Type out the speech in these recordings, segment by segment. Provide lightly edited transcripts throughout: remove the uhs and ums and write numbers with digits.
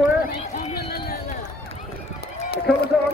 somewhere. The colours on.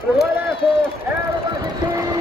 The Royal Air Force Aerobatic Team.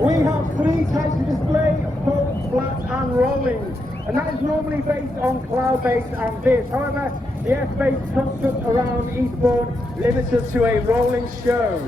We have three types of display: full, flat and rolling. And that is normally based on cloud-based and this. However, the airspace construct around Eastbourne limits us to a rolling show.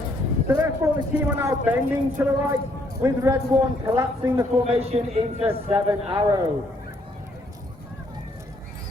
So therefore the team are now bending to the right, with Red 1 collapsing the formation into 7 arrow.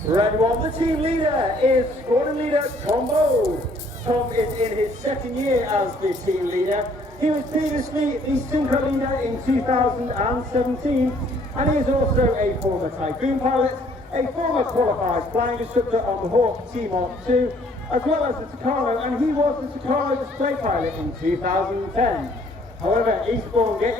Red 1, the team leader is squadron leader Tom Bowles. Tom is in his second year as the team leader. He was previously the synchro leader in 2017, and he is also a former Typhoon pilot, a former qualified flying instructor on the Hawk T-Mark 2, as well as the Tucano, and he was the Tucano display pilot in 2010. However, Eastbourne, get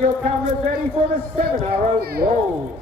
your cameras ready for the 7 arrow roll.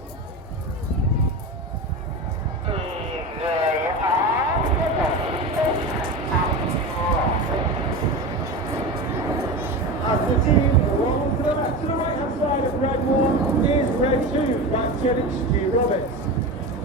As the team rolls to the left, to the right-hand side of Red 1 is Red 2, Lieutenant Stu Roberts.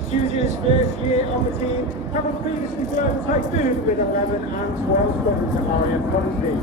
Stu's in his first year on the team, having previously flown Typhoon with 11 and 12 squadrons at RAF Coventry.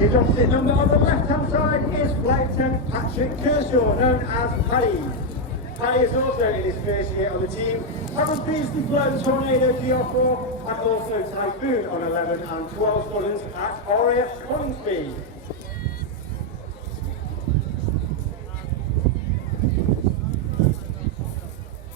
His opposite number on the left-hand side is Flight Lieutenant Patrick Kershaw, known as Paddy. Paddy is also in his first year on the team, having previously flown Tornado GR4 and also Typhoon on 11 and 12 squadrons at RAF Coventry.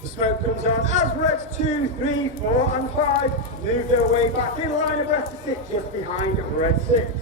The smoke comes on as Reds 2, 3, 4 and 5 move their way back in line abreast to sit just behind Red 6.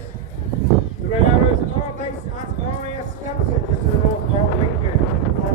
The Red Arrows are based at RAF Scampton, just to the north of Lincoln.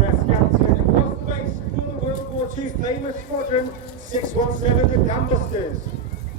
RAF Scampton was the base for the World War II famous squadron 617, the Dambusters.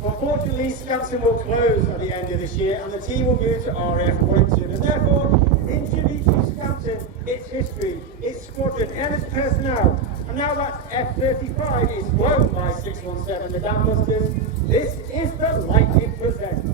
Unfortunately, Scampton will close at the end of this year and the team will move to RAF Wellington, and therefore, in tribute to Scampton, its history, its squadron and its personnel, and now that F-35 is flown by 617, the Dambusters, this is the light it presents.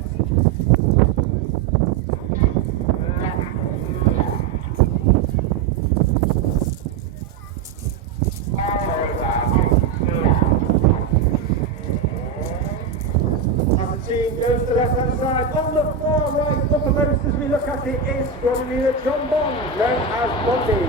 Team goes to the left-hand side. On the far right, uppermost as we look at it, is squadron leader John Bond, known as Bondy.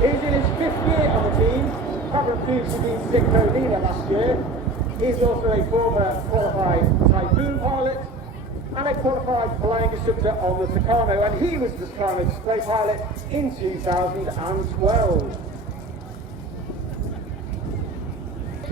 He's in his 5th year on the team, having previously been synchro leader last year. He's also a former qualified Typhoon pilot and a qualified flying instructor on the Tucano, and he was the Tucano display pilot in 2012.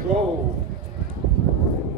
Roll.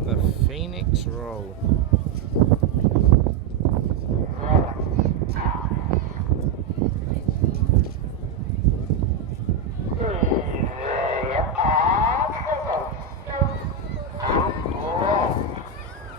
The Phoenix roll.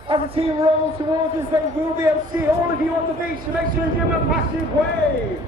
As the team rolls towards us, they will be able to see all of you on the beach, so make sure you give them a massive wave.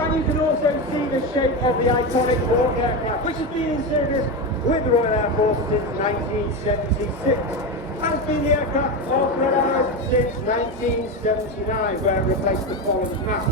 And you can also see the shape of the iconic Hawk aircraft, which has been in service with the Royal Air Force since 1976, and has been the aircraft of Red Arrows since 1979, where it replaced the fallen mast.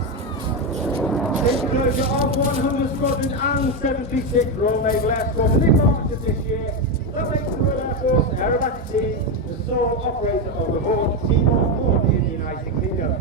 In closure of 100 Squadron and 76 Royal Naval Air Squadron in March of this year, that makes the Royal Air Force Aerobatic Team the sole operator of the Hawk T-Mark 1 in the United Kingdom.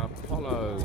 Apollo.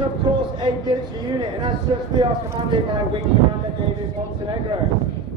Of course, a military unit, and as such we are commanded by Wing Commander David Montenegro.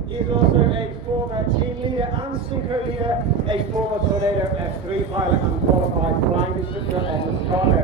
He is also a former team leader and synchro leader, a former Tornado F3 pilot and qualified flying instructor on the Tucano.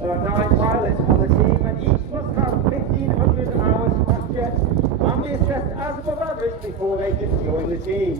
There are 9 pilots on the team and each must have 1,500 hours fast jet and be assessed as above average before they can join the team.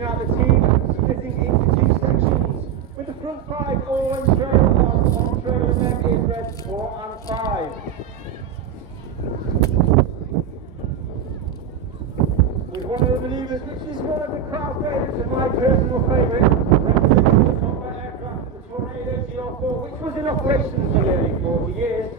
Now the team splitting into 2 sections, with the front 5 all in trail, on trail of them is Reds 4 and 5. maneuvers, which is one of the crowd favourites and my personal favourite. The combat aircraft, the Tornado GR4, which was in operation for nearly 40 years.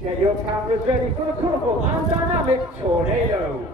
Get your cameras ready for the colourful and dynamic Tornado.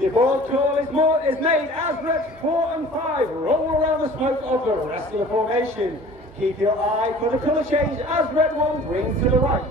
The ball tour is made as Reds 4 and 5 roll around the smoke of the rest of the formation. Keep your eye for the colour change as Red 1 brings to the right.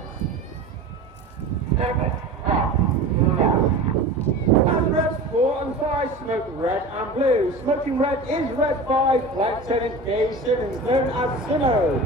As Reds 4 and 5 smoke red and blue, smoking red is Red 5 Flight Lieutenant Dave Simmons, known as Simo.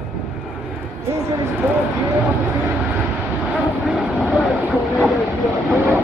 He's in his fourth year on the team and previously played Tornado GR4.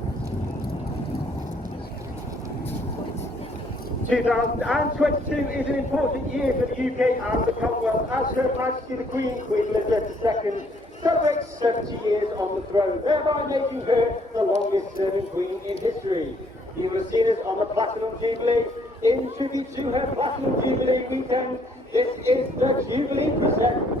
Two 2022 is an important year for the UK and the Commonwealth as Her Majesty the Queen, Queen Elizabeth II, celebrates 70 years on the throne, thereby making her the longest serving Queen in history. You will have seen us on the Platinum Jubilee. In tribute to her Platinum Jubilee weekend, this is the Jubilee Present.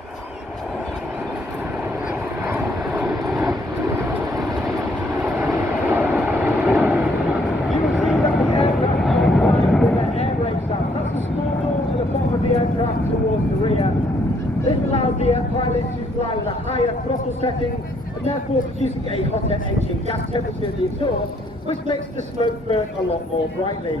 And therefore producing a hotter engine gas temperature in the exhaust, which makes the smoke burn a lot more brightly.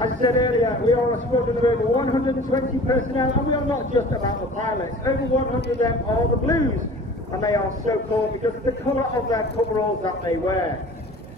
As I said earlier, we are a squadron of over 120 personnel, and we are not just about the pilots. Over 100 of them are the Blues, and they are so called because of the colour of their coveralls that they wear.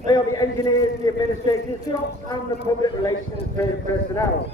They are the engineers, the administrators, the ops, and the public relations personnel.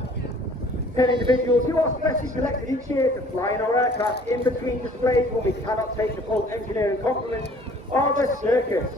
10 individuals who are specially selected each year to fly in our aircraft in between displays when we cannot take the full engineering complement are the circus.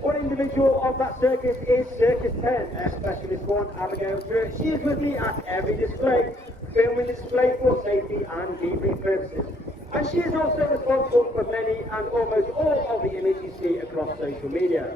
One individual of that circus is Circus 10, Air Specialist 1, Abigail Stewart. She is with me at every display, filming the display for safety and debrief purposes. And she is also responsible for many and almost all of the images you see across social media.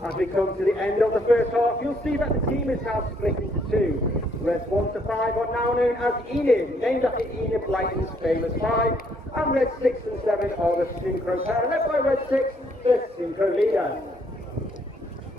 As we come to the end of the first half, you'll see that the team is now split into two. Reds 1 to 5 are now known as Enid, named after Enid Blyton's famous 5, and Reds 6 and 7 are the synchro pair, led by Red 6, the synchro leader.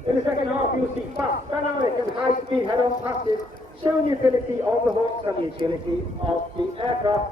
In the second half, you'll see fast, dynamic and high-speed head-on passes, showing the ability of the Hawks and the agility of the aircraft.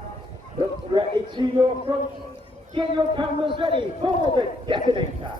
Look ready to your front. Get your cameras ready for the detonator.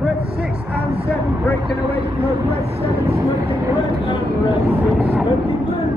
Red 6 and 7 breaking away from us. Red 7 smoking red and Red 6 smoking blue.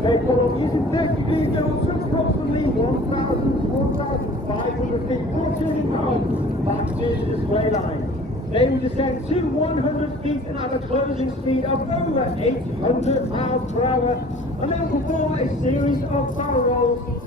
Capable of using 30 degrees down to approximately 1,500 feet, 14 pounds back to the display line. They will descend to 100 feet at a closing speed of over 800 miles per hour, and they will perform a series of barrel rolls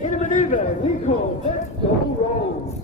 in a manoeuvre we call the double rolls.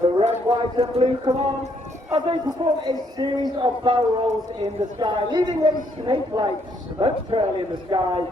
The red, white and blue come on as they perform a series of barrel rolls in the sky, leaving a snake-like smoke trail in the sky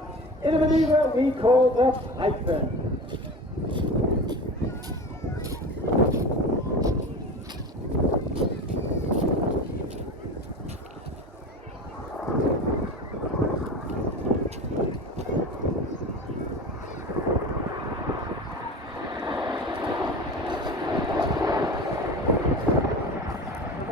in a manoeuvre we call the Python.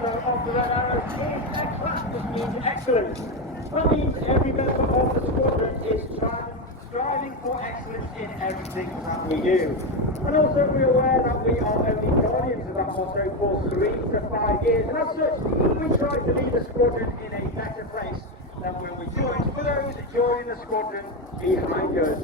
Of the red arrows is excellent, which means excellence. That means every member of the squadron is striving for excellence in everything that we do. And also we're aware that we are only guardians of that motto for 3 to 5 years, and as such we try to leave the squadron in a better place than when we joined for those joining the squadron behind us.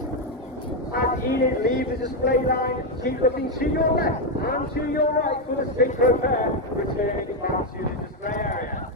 As Enid leaves the display line, keep looking to your left and to your right for the synchro pair returning back to the display area.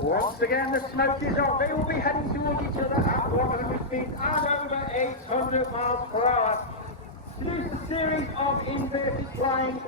Once again, the smoke is on. They will be heading towards each other at 100 feet and over 800 miles per hour. To do a series of inverted flying.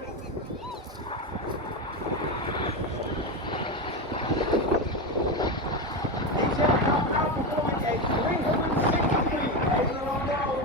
Each aircraft now performing a 360 roll.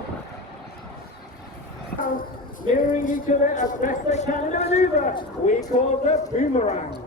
Mirroring each other as best they can in a maneuver we call the boomerang.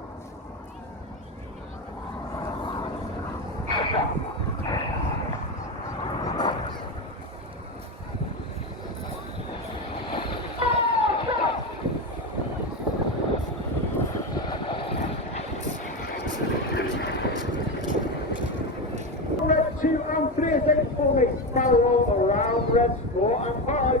Red 2 and 3 as they form a spiral around Reds 4 and 5.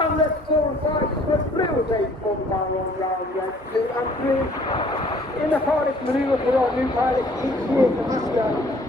And Reds 4 and 5 split blue as they form a spiral around Reds 2 and 3. In the hardest manoeuvre for our new pilots each year to master,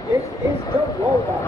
it is the rollback.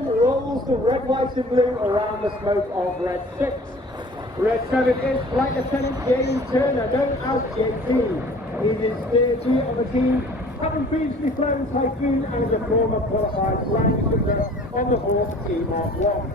Rolls the red, white and blue around the smoke of Red 6. Red 7 is Flight Lieutenant James Turner, known as JT. He is third year of the team, having previously flown Typhoon and is a former qualified flying instructor on the Hawk T-Mark 1.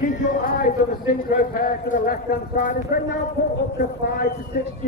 Keep your eyes on the synchro pair to the left-hand side as they now pull up to 5 to 6G,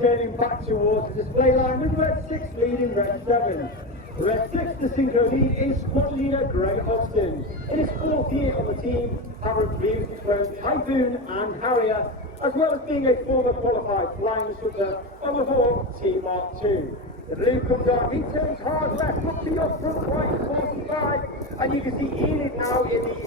turning back towards the display line with Red 6 leading Red 7. Red 6, the synchro lead, is squad leader Greg Austin. In his 4th year on the team, having previously flown Typhoon and Harrier, as well as being a former qualified flying instructor on the Hawk T-Mark 2. The blue comes on, he turns hard left, up to your front right 45, and you can see Enid now in the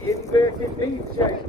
inverted beat shape.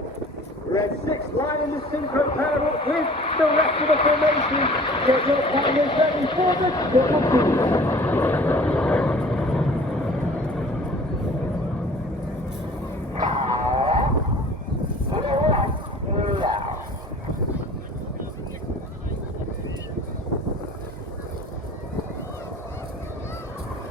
Red 6 lining the synchro pair up with the rest of the formation. Get your partners ready for the double team.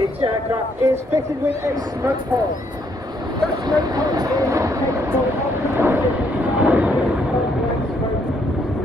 Each aircraft is fitted with a smoke pole. That smoke pole is capable of producing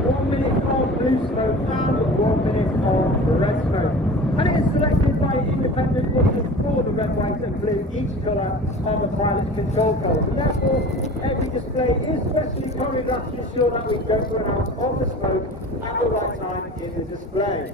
1 minute of blue smoke and 1 minute of red smoke. And it is selected by independent judges for the red, white and blue, each colour on the pilot's control column. And therefore, every display is specially choreographed to ensure that we don't run out of the smoke at the right time in the display.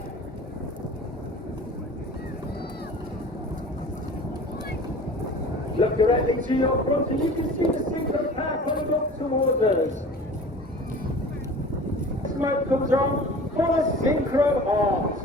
Look directly to your front and you can see the synchro pair coming up towards us. Smoke comes on for the synchro heart.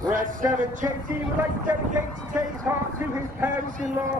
Red 7, JT would like to dedicate today's heart to his parents-in-law,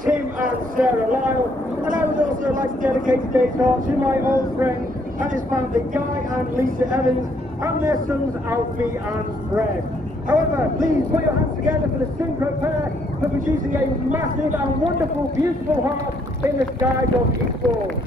Tim and Sarah Lyle. And I would also like to dedicate today's heart to my old friend and his family, Guy and Lisa Evans, and their sons, Alfie and Fred. However, please put your hands together for the synchro pair for producing a massive and wonderful, beautiful heart in the skies of Eastbourne.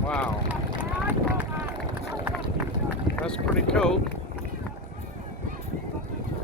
Wow. That's pretty cool.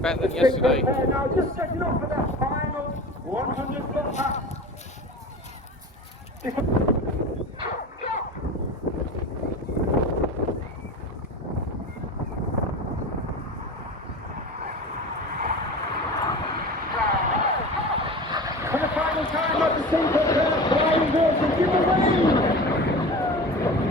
Better than yesterday. Now just setting off for that final 100-foot pass.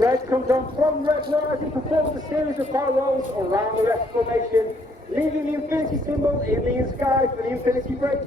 red comes on from red one as he performs a series of barrel rolls around the red formation, leaving the infinity symbol in the sky for the infinity break.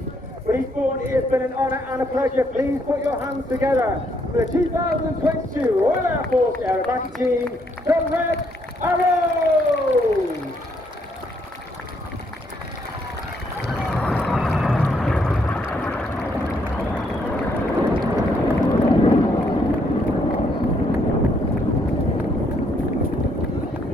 For Eastbourne, it has been an honour and a pleasure. Please put your hands together for the 2022 Royal Air Force Aerobatic Team, the Red Arrows!